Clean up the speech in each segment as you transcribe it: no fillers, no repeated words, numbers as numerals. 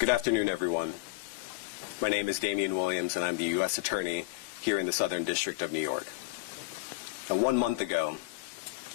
Good afternoon, everyone. My name is Damian Williams, and I'm the U.S. Attorney here in the Southern District of New York. And 1 month ago,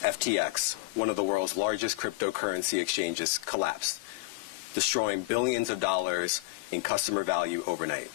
FTX, one of the world's largest cryptocurrency exchanges, collapsed, destroying billions of dollars in customer value overnight.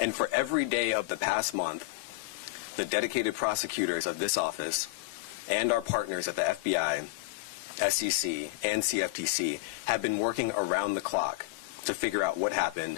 And for every day of the past month, the dedicated prosecutors of this office and our partners at the FBI, SEC, and CFTC have been working around the clock to figure out what happened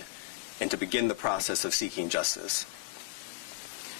and to begin the process of seeking justice.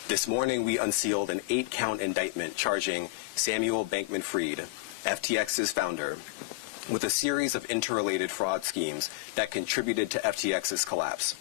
This morning, we unsealed an 8-count indictment charging Sam Bankman-Fried, FTX's founder, with a series of interrelated fraud schemes that contributed to FTX's collapse.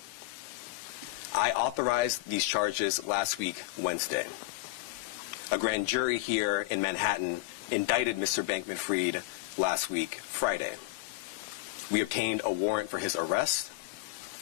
I authorized these charges last week, Wednesday. A grand jury here in Manhattan indicted Mr. Bankman-Fried last week, Friday. We obtained a warrant for his arrest,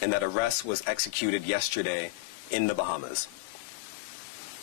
and that arrest was executed yesterday in the Bahamas.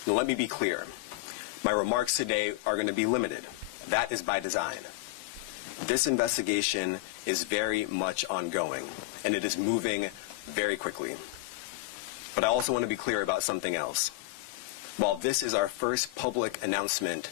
Now, let me be clear. My remarks today are going to be limited. That is by design. This investigation is very much ongoing, and it is moving very quickly. But I also want to be clear about something else. While this is our first public announcement,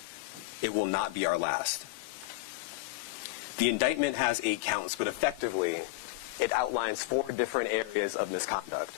it will not be our last. The indictment has 8 counts, but effectively, it outlines 4 different areas of misconduct.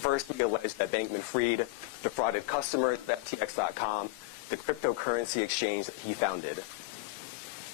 First, we allege that Bankman-Fried defrauded customers at FTX.com, the cryptocurrency exchange that he founded.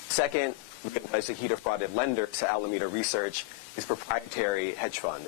Second, we allege that he defrauded lenders to Alameda Research, his proprietary hedge fund.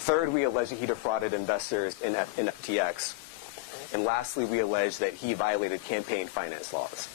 Third, we allege that he defrauded investors in FTX. And lastly, we allege that he violated campaign finance laws.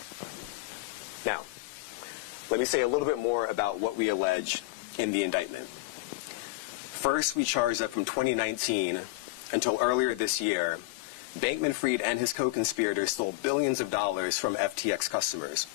Now, let me say a little bit more about what we allege in the indictment. First, we charge that from 2019 until earlier this year, Bankman-Fried and his co-conspirators stole billions of dollars from FTX customers.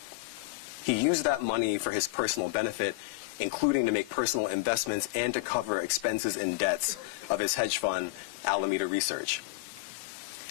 He used that money for his personal benefit, including to make personal investments and to cover expenses and debts of his hedge fund, Alameda Research.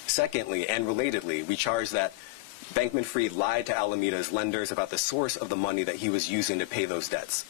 Secondly, and relatedly, we charge that Bankman-Fried lied to Alameda's lenders about the source of the money that he was using to pay those debts.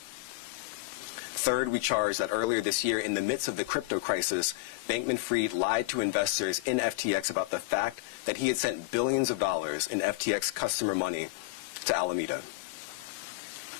Third, we charge that earlier this year, in the midst of the crypto crisis, Bankman-Fried lied to investors in FTX about the fact that he had sent billions of dollars in FTX customer money to Alameda.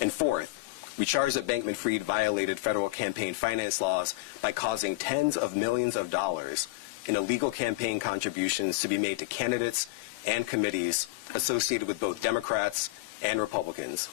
And fourth, we charge that Bankman-Fried violated federal campaign finance laws by causing tens of millions of dollars in illegal campaign contributions to be made to candidates and committees associated with both Democrats and Republicans.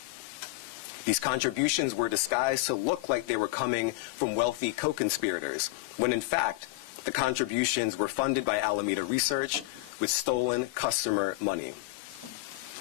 These contributions were disguised to look like they were coming from wealthy co-conspirators, when in fact, the contributions were funded by Alameda Research with stolen customer money.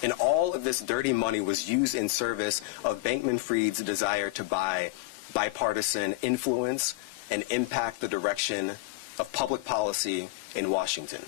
And all of this dirty money was used in service of Bankman-Fried's desire to buy bipartisan influence and impact the direction of public policy in Washington.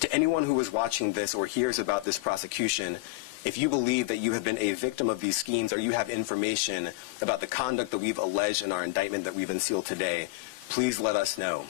To anyone who is watching this or hears about this prosecution, if you believe that you have been a victim of these schemes or you have information about the conduct that we've alleged in our indictment that we've unsealed today, please let us know.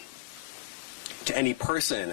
To any person,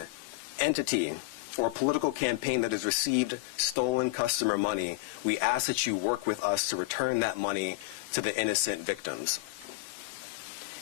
entity, or political campaign that has received stolen customer money, we ask that you work with us to return that money to the innocent victims.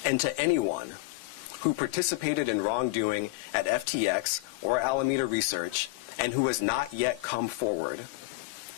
And to anyone who participated in wrongdoing at FTX or Alameda Research and who has not yet come forward,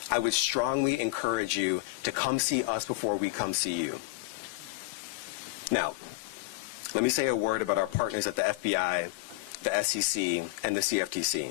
I would strongly encourage you to come see us before we come see you. Now, let me say a word about our partners at the FBI, the SEC, and the CFTC.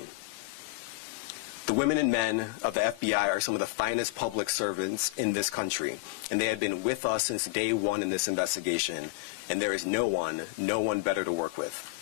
The women and men of the FBI are some of the finest public servants in this country, and they have been with us since day one in this investigation, and there is no one better to work with.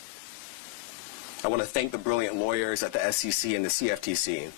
I want to thank the brilliant lawyers at the SEC and the CFTC.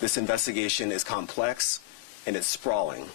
This investigation is complex and it's sprawling.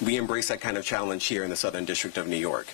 We embrace that kind of challenge here in the Southern District of New York,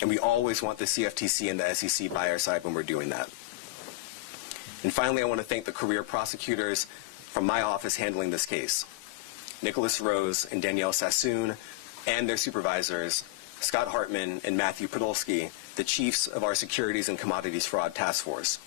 and we always want the CFTC and the SEC by our side when we're doing that. And finally, I want to thank the career prosecutors from my office handling this case, Nicholas Rose and Danielle Sassoon, and their supervisors, Scott Hartman and Matthew Podolsky, the chiefs of our Securities and Commodities Fraud Task Force.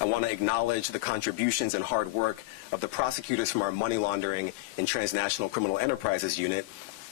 I want to acknowledge the contributions and hard work of the prosecutors from our Money Laundering and Transnational Criminal Enterprises Unit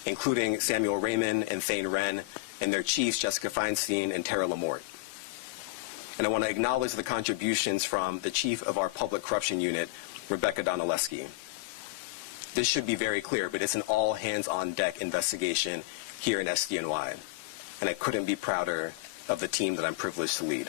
including Samuel Raymond and Thane Wren, and their chiefs, Jessica Feinstein and Tara Lamort. And I want to acknowledge the contributions from the chief of our public corruption unit, Rebecca Donaleski. This should be very clear, but it's an all-hands-on-deck investigation here in SDNY, and I couldn't be prouder of the team that I'm privileged to lead.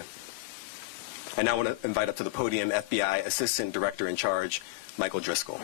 I now want to invite up to the podium FBI Assistant Director in Charge, Michael Driscoll.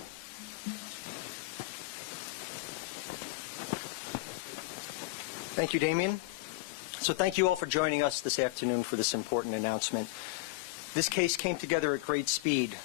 Thank you, Damien. So thank you all for joining us this afternoon for this important announcement. This case came together at great speed,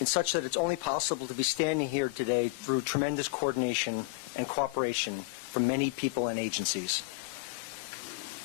in such that it's only possible to be standing here today through tremendous coordination and cooperation from many people and agencies.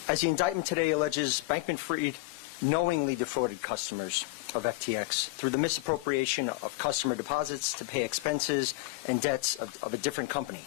As the indictment today alleges, Bankman-Fried knowingly defrauded customers of FTX through the misappropriation of customer deposits to pay expenses and debts of a different company.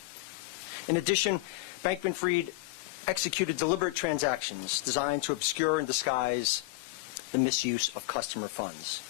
In addition, Bankman-Fried executed deliberate transactions designed to obscure and disguise the misuse of customer funds.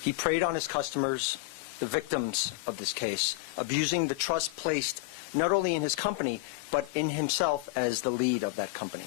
He preyed on his customers, the victims of this case, abusing the trust placed not only in his company, but in himself as the lead of that company.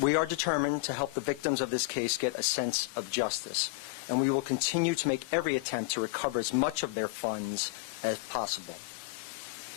We are determined to help the victims of this case get a sense of justice, and we will continue to make every attempt to recover as much of their funds as possible.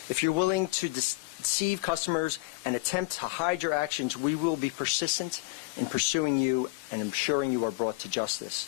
If you're willing to deceive customers and attempt to hide your actions, we will be persistent in pursuing you and ensuring you are brought to justice.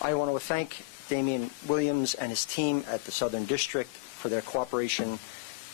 I want to thank Damian Williams and his team at the Southern District for their cooperation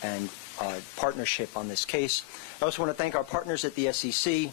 and partnership on this case. I also want to thank our partners at the SEC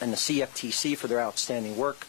and the CFTC for their outstanding work.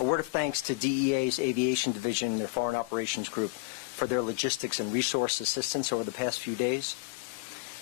A word of thanks to DEA's Aviation Division, their Foreign Operations Group, for their logistics and resource assistance over the past few days.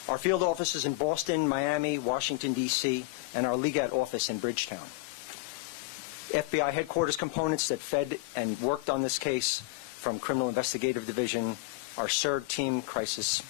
Our field offices in Boston, Miami, Washington, D.C., and our Legat office in Bridgetown. FBI headquarters components that fed and worked on this case, from Criminal Investigative Division, our CERG team, Crisis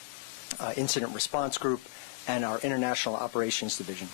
Incident Response Group, and our International Operations Division.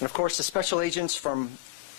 And of course, the special agents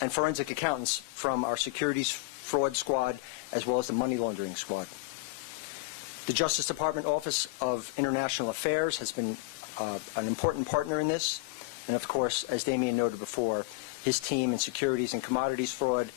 and forensic accountants from our Securities Fraud Squad, as well as the Money Laundering Squad. The Justice Department Office of International Affairs has been an important partner in this. And of course, as Damien noted before, his team in Securities and Commodities Fraud,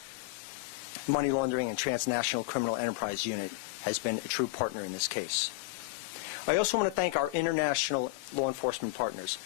Money Laundering, and Transnational Criminal Enterprise Unit has been a true partner in this case. I also want to thank our international law enforcement partners.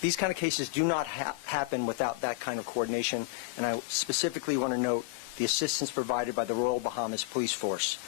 These kind of cases do not happen without that kind of coordination, and I specifically want to note the assistance provided by the Royal Bahamas Police Force.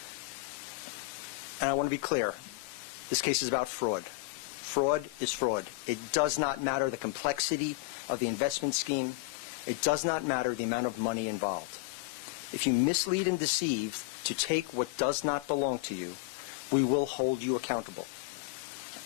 And I want to be clear, this case is about fraud. Fraud is fraud. It does not matter the complexity of the investment scheme. It does not matter the amount of money involved. If you mislead and deceive to take what does not belong to you, we will hold you accountable.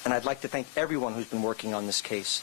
And I'd like to thank everyone who's been working on this case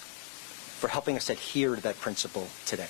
for helping us adhere to that principle today.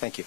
Thank you.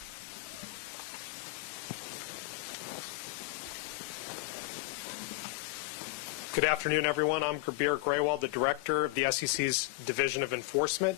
Good afternoon, everyone. I'm Kabir Graywal, the Director of the SEC's Division of Enforcement.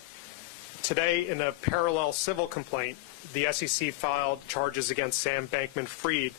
Today, in a parallel civil complaint, the SEC filed charges against Sam Bankman-Fried,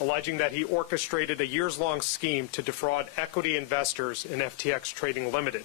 alleging that he orchestrated a years-long scheme to defraud equity investors in FTX Trading Limited,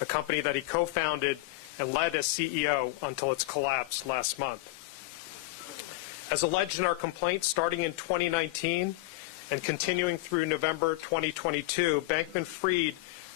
a company that he co-founded and led as CEO until its collapse last month. As alleged in our complaint, starting in 2019, and continuing through November 2022, Bankman-Fried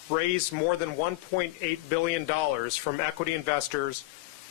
raised more than $1.8 billion from equity investors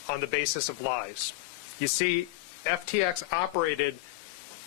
on the basis of lies. You see, FTX operated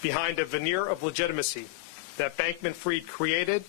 behind a veneer of legitimacy that Bankman-Fried created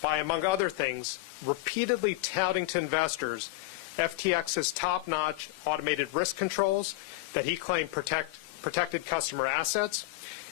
by, among other things, repeatedly touting to investors FTX's top-notch automated risk controls that he claimed protected customer assets,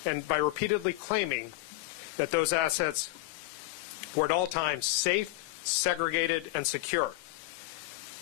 and by repeatedly claiming that those assets were at all times safe, segregated, and secure.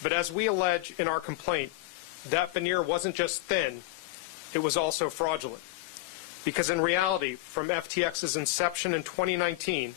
But as we allege in our complaint, that veneer wasn't just thin, it was also fraudulent. Because in reality, from FTX's inception in 2019,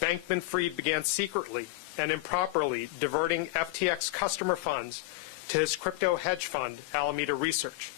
Bankman-Fried began secretly and improperly diverting FTX customer funds to his crypto hedge fund, Alameda Research.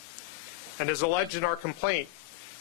And as alleged in our complaint,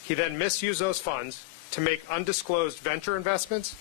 he then misused those funds to make undisclosed venture investments,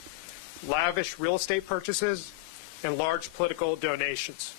lavish real estate purchases, and large political donations.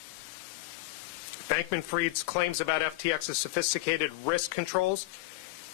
Bankman-Fried's claims about FTX's sophisticated risk controls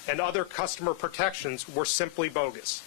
and other customer protections were simply bogus.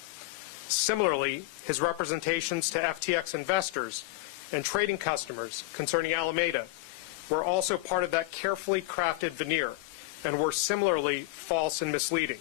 Similarly, his representations to FTX investors and trading customers concerning Alameda were also part of that carefully crafted veneer and were similarly false and misleading.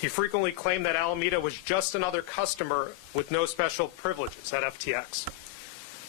He frequently claimed that Alameda was just another customer with no special privileges at FTX.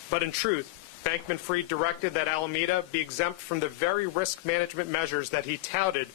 But in truth, Bankman-Fried directed that Alameda be exempt from the very risk management measures that he touted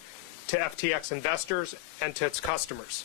to FTX investors and to its customers.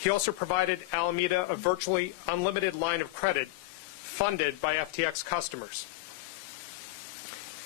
He also provided Alameda a virtually unlimited line of credit funded by FTX customers.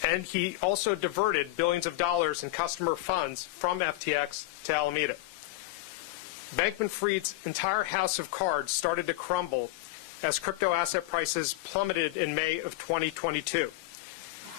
And he also diverted billions of dollars in customer funds from FTX to Alameda. Bankman-Fried's entire house of cards started to crumble as crypto asset prices plummeted in May of 2022,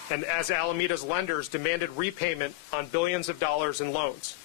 and as Alameda's lenders demanded repayment on billions of dollars in loans.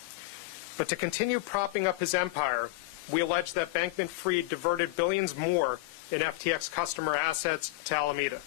But to continue propping up his empire, we allege that Bankman-Fried diverted billions more in FTX customer assets to Alameda,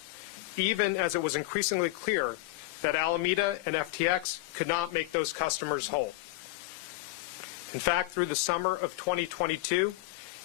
even as it was increasingly clear that Alameda and FTX could not make those customers whole. In fact, through the summer of 2022,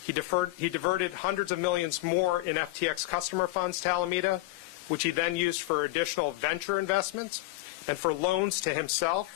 he diverted hundreds of millions more in FTX customer funds to Alameda, which he then used for additional venture investments and for loans to himself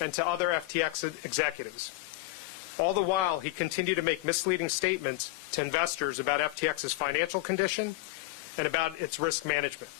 and to other FTX executives. All the while, he continued to make misleading statements to investors about FTX's financial condition and about its risk management.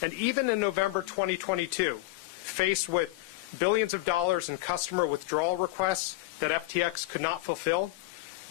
And even in November 2022, faced with billions of dollars in customer withdrawal requests that FTX could not fulfill,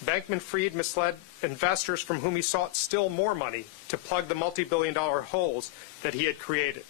Bankman-Fried misled investors from whom he sought still more money to plug the multi-billion-dollar holes that he had created.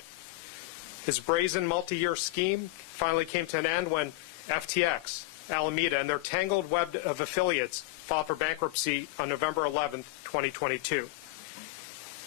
His brazen multi-year scheme finally came to an end when FTX, Alameda, and their tangled web of affiliates filed for bankruptcy on November 11, 2022.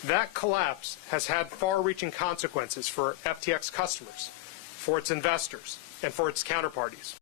That collapse has had far-reaching consequences for FTX customers, for its investors, and for its counterparties.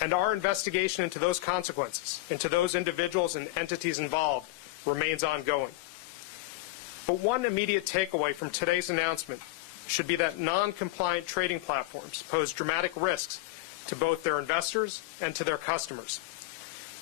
And our investigation into those consequences, into those individuals and entities involved, remains ongoing. But one immediate takeaway from today's announcement should be that non-compliant trading platforms pose dramatic risks to both their investors and to their customers.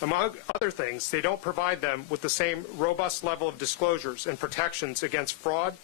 Among other things, they don't provide them with the same robust level of disclosures and protections against fraud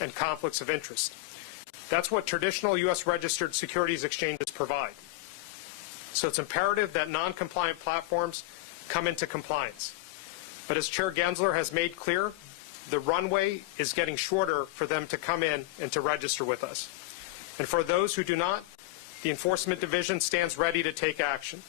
and conflicts of interest. That's what traditional U.S. registered securities exchanges provide. So it's imperative that non-compliant platforms come into compliance. But as Chair Gensler has made clear, the runway is getting shorter for them to come in and to register with us. And for those who do not, the Enforcement Division stands ready to take action.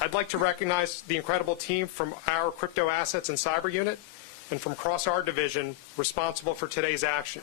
I'd like to recognize the incredible team from our Crypto Assets and Cyber Unit and from across our division responsible for today's action.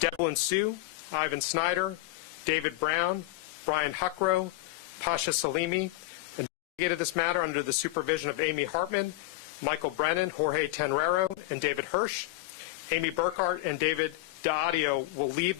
Devlin Sue, Ivan Snyder, David Brown, Brian Huckrow, Pasha Salimi, and investigated this matter under the supervision of Amy Hartman, Michael Brennan, Jorge Tenrero, and David Hirsch. Amy Burkhart and David D'Audio will lead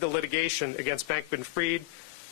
the litigation against Bankman-Fried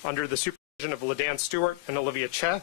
under the supervision of LaDan Stewart and Olivia Che.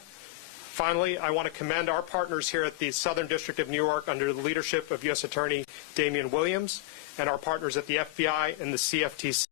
Finally, I want to commend our partners here at the Southern District of New York under the leadership of U.S. Attorney Damian Williams and our partners at the FBI and the CFTC.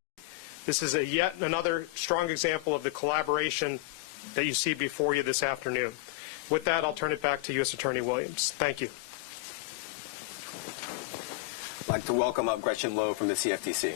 This is yet another strong example of the collaboration that you see before you this afternoon. With that, I'll turn it back to U.S. Attorney Williams. Thank you. I'd like to welcome up Gretchen Lowe from the CFTC.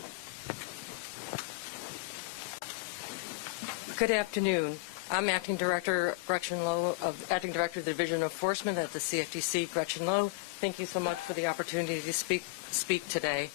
Good afternoon. I'm Acting Director Gretchen Lowe, Acting Director of the Division of Enforcement at the CFTC. Gretchen Lowe, thank you so much for the opportunity to speak today.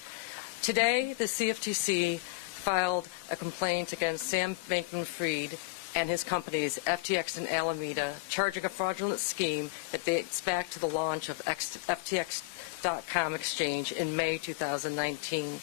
Today, the CFTC filed a complaint against Sam Bankman-Fried and his companies, FTX and Alameda, charging a fraudulent scheme that dates back to the launch of FTX.com exchange in May 2019.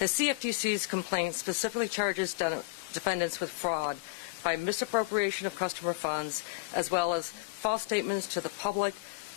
The CFTC's complaint specifically charges defendants with fraud by misappropriation of customer funds, as well as false statements to the public,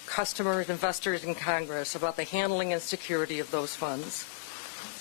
customers, investors, and Congress about the handling and security of those funds.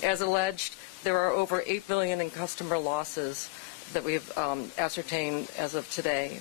As alleged, there are over $8 billion in customer losses that we've ascertained as of today.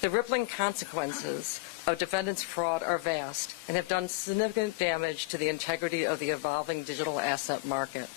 The rippling consequences of defendants' fraud are vast and have done significant damage to the integrity of the evolving digital asset market.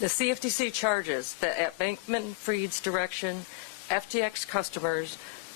The CFTC charges that at Bankman-Fried's direction, FTX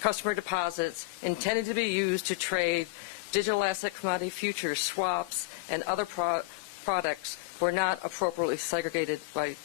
customer deposits intended to be used to trade digital asset commodity futures, swaps, and other products were not appropriately segregated by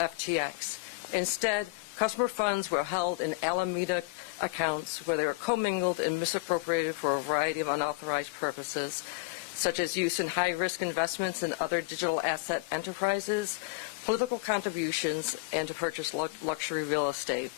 FTX. Instead, customer funds were held in Alameda accounts where they were commingled and misappropriated for a variety of unauthorized purposes, such as use in high-risk investments in other digital asset enterprises, political contributions, and to purchase luxury real estate.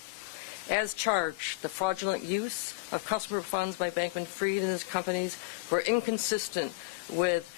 As charged, the fraudulent use of customer funds by Bankman-Fried and his companies were inconsistent with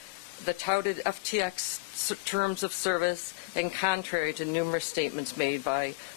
the touted FTX terms of service and contrary to numerous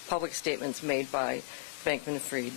public statements made by Bankman-Fried.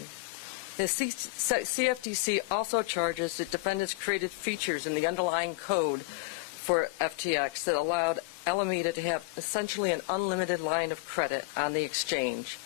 The CFTC also charges that defendants created features in the underlying code for FTX that allowed Alameda to have essentially an unlimited line of credit on the exchange.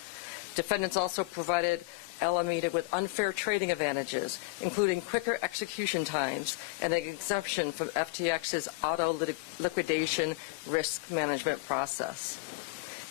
Defendants also provided Alameda with unfair trading advantages, including quicker execution times and an exemption from FTX's auto liquidation risk management process.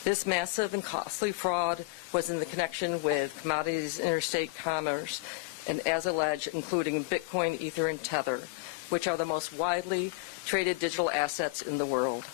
This massive and costly fraud was in the connection with commodities interstate commerce, and as alleged, including Bitcoin, Ether, and Tether, which are the most widely traded digital assets in the world.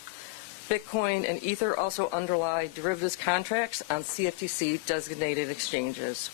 Bitcoin and Ether also underlie derivatives contracts on CFTC-designated exchanges.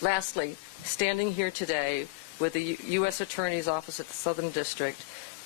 Lastly, standing here today with the U.S. Attorney's Office at the Southern District,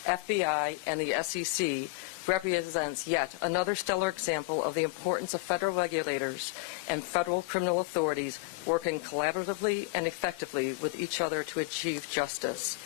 FBI, and the SEC represents yet another stellar example of the importance of federal regulators and federal criminal authorities working collaboratively and effectively with each other to achieve justice.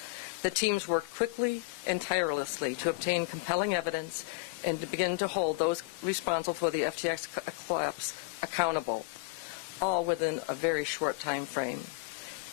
The teams worked quickly and tirelessly to obtain compelling evidence and to begin to hold those responsible for the FTX collapse accountable, all within a very short time frame.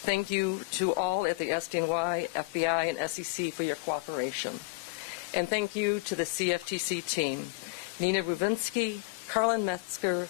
Thank you to all at the SDNY, FBI, and SEC for your cooperation. And thank you to the CFTC team, Nina Rubinsky, Carlin Metzger,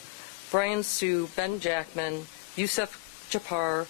Brian Sue, Ben Jackman, Yusuf Japar,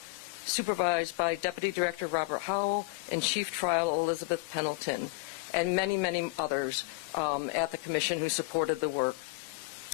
supervised by Deputy Director Robert Howell and Chief Trial Elizabeth Pendleton, and many, many others at the Commission who supported the work.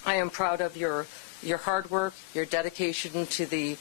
I am proud of your hard work, your dedication to the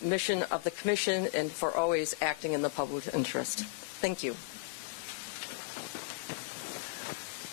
mission of the Commission, and for always acting in the public interest. Thank you.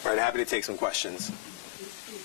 All right, happy to take some questions. You're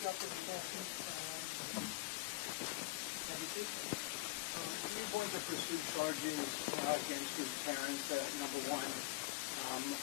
going to pursue charges against his parents, number one.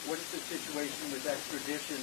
What is the situation with extradition?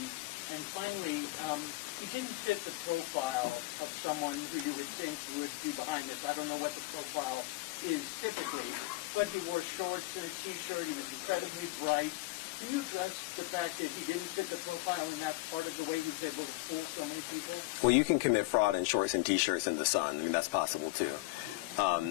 And finally, he didn't fit the profile of someone who you would think would be behind this. I don't know what the profile is typically, but he wore shorts and a T-shirt. He was incredibly bright. Can you address the fact that he didn't fit the profile and that's part of the way he was able to fool so many people? Well, you can commit fraud in shorts and T-shirts in the sun. I mean, that's possible too.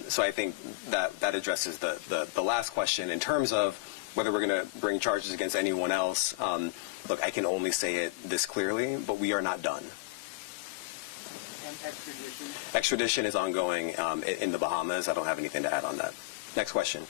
So I think that addresses the last question. In terms of whether we're going to bring charges against anyone else, look, I can only say it this clearly, but we are not done. And extradition? Extradition is ongoing in the Bahamas. I don't have anything to add on that. Next question.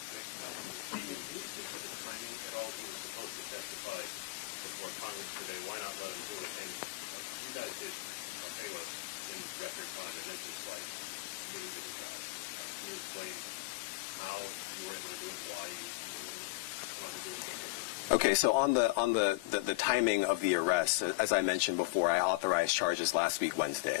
Okay, so on the timing of the arrest, as I mentioned before, I authorized charges last week Wednesday,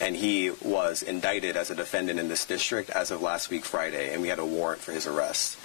and he was indicted as a defendant in this district as of last week Friday, and we had a warrant for his arrest.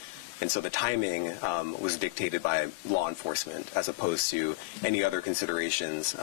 And so the timing was dictated by law enforcement as opposed to any other considerations,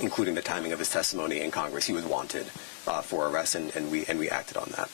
including the timing of his testimony in Congress. He was wanted for arrest, and we acted on that.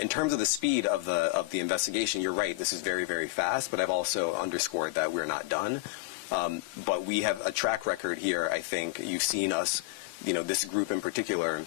In terms of the speed of the investigation, you're right, this is very, very fast, but I've also underscored that we're not done. But we have a track record here. I think you've seen us, this group in particular,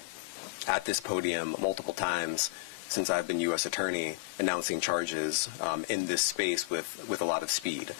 at this podium multiple times since I've been U.S. Attorney, announcing charges in this space with a lot of speed.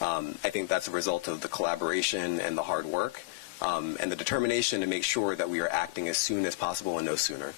I think that's a result of the collaboration and the hard work and the determination to make sure that we are acting as soon as possible and no sooner.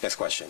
Next question.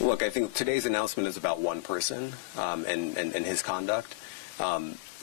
Look, I think today's announcement is about one person and his conduct.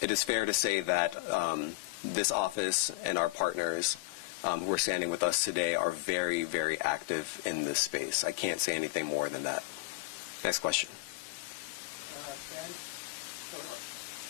It is fair to say that this office and our partners who are standing with us today are very, very active in this space. I can't say anything more than that. Next question. Ben?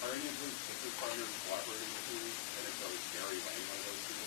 Are any of those business partners cooperating with you? And if so, is Gary Lang one of those people?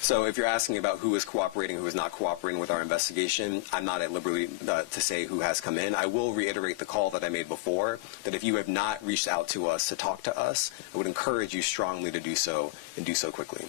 So if you're asking about who is cooperating, who is not cooperating with our investigation, I'm not at liberty to say who has come in. I will reiterate the call that I made before, that if you have not reached out to us to talk to us, I would encourage you strongly to do so, and do so quickly.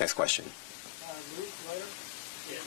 Next question. Luke, later? Yeah,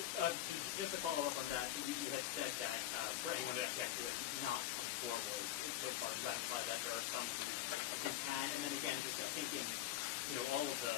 just to follow up on that, you had said that for anyone at FTX who has not come forward so far, does that imply that there are some who can? And then again, just thinking, all of the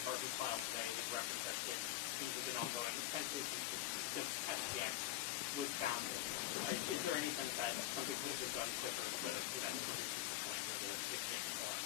charges filed today with reference that these have been ongoing, essentially since FTX was founded. Is there any sense that something could have been done quicker to prevent the point where the case more?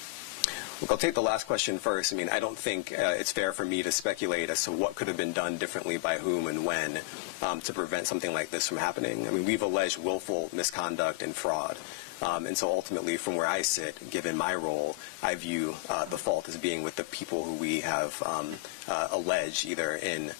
Look, I'll take the last question first. I mean, I don't think it's fair for me to speculate as to what could have been done differently by whom and when to prevent something like this from happening. I mean, we've alleged willful misconduct and fraud. And so ultimately, from where I sit, given my role, I view the fault as being with the people who we have alleged, either in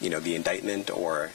the indictment or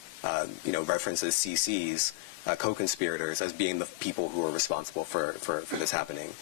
references CCs, co-conspirators, as being the people who are responsible for this happening.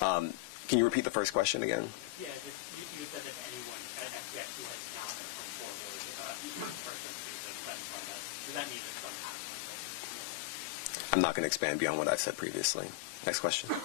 Can you repeat the first question again? Yeah, you said that anyone at FTX who has not come forward, does that mean that some have? I'm not going to expand beyond what I've said previously. Next question. Sure.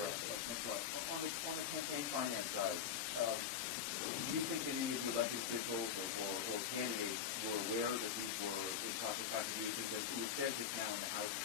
On the campaign finance side, do you think any of the elected officials or candidates were aware that these were improper contributions? As you said just now in the House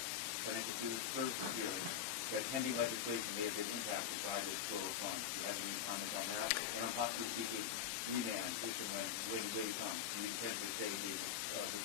Financial Services hearing, that pending legislation may have been impacted by this flow of funds. Do you have any comment on that? And I'm possibly speaking remand, if and when it comes. Do you intend to say this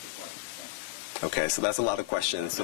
request? Okay, so that's a lot of questions.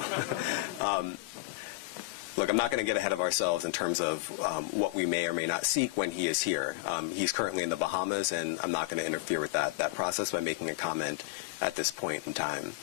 Look, I'm not going to get ahead of ourselves in terms of what we may or may not seek when he is here. He's currently in the Bahamas, and I'm not going to interfere with that process by making a comment at this point in time.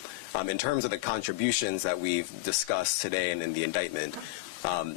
In terms of the contributions that we've discussed today and in the indictment, I'm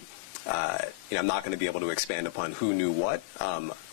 not going to be able to expand upon who knew what.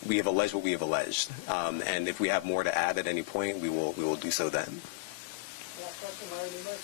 We have alleged what we have alleged, and if we have more to add at any point, we will do so then. Last question, Larry. Is there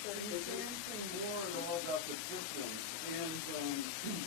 anything more at all about the system? And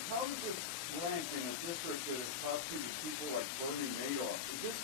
how does this rank in a district that has prosecuted people like Bernie Madoff? Is this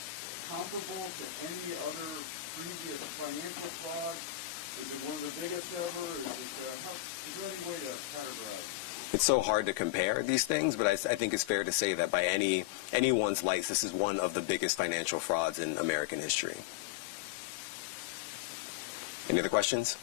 comparable to any other previous financial fraud? Is it one of the biggest ever? Is there any way to categorize it? It's so hard to compare these things, but I think it's fair to say that by anyone's lights, this is one of the biggest financial frauds in American history. Any other questions?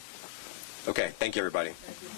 Okay, thank you, everybody. Thank you.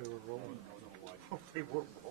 Okay, we're rolling. Okay, we're rolling.